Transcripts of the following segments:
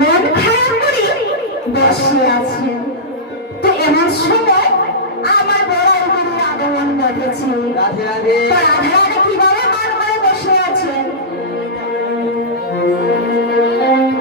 মন খারাপ করে বসে আছেন। তো এমন সময় আমার বড় গুরুর আগমন ঘটেছে। রাধে রাধে। তো রাধে রাধে কিভাবে মন করে বসে আছেন?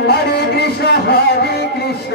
হরে কৃষ্ণ হরে কৃষ্ণ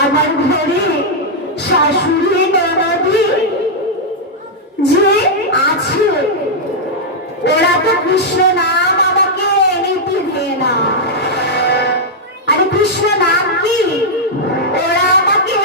আমার ঘরে শাশুড়ি ননদি যে আছে, ওরা তো কৃষ্ণ নাম আমাকে নিতে দেয় না। আরে কৃষ্ণ নাম কি, ওরা আমাকে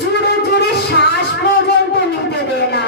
জোরে জোরে শ্বাস পর্যন্ত নিতে দেয় না।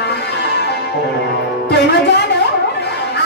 কেন জানো?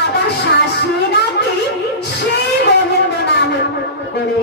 আমার শাশি নাকি সেই গোবিন্দ নাম করে,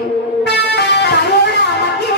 তাই ওরা আমাকে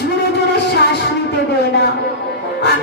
জোরে জোরে শ্বাস নিতে দেয় না। আর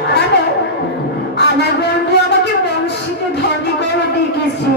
আমার বন্ধু আমাকে বংশীকে ধর্মী করে ডেকেছে।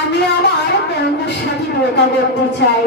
আমি আমার বন্ধুর সাথে দেখা করতে চাই।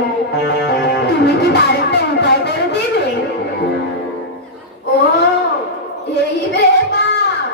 তুমি কি তার একটা উপায় করে দেবে? ও এই ব্যাপার,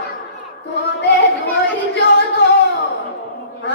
তবে ধৈর্য ধর,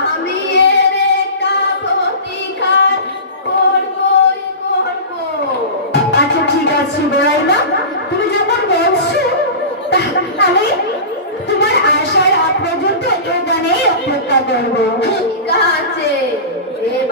আমি এর একটা প্রতিকার করবই করব। আচ্ছা ঠিক আছে বড়াইমা, তুমি যখন বলছো তাহলে তোমার আসার আগ পর্যন্ত এখানেই অপেক্ষা করবো। ঠিক আছে, এবার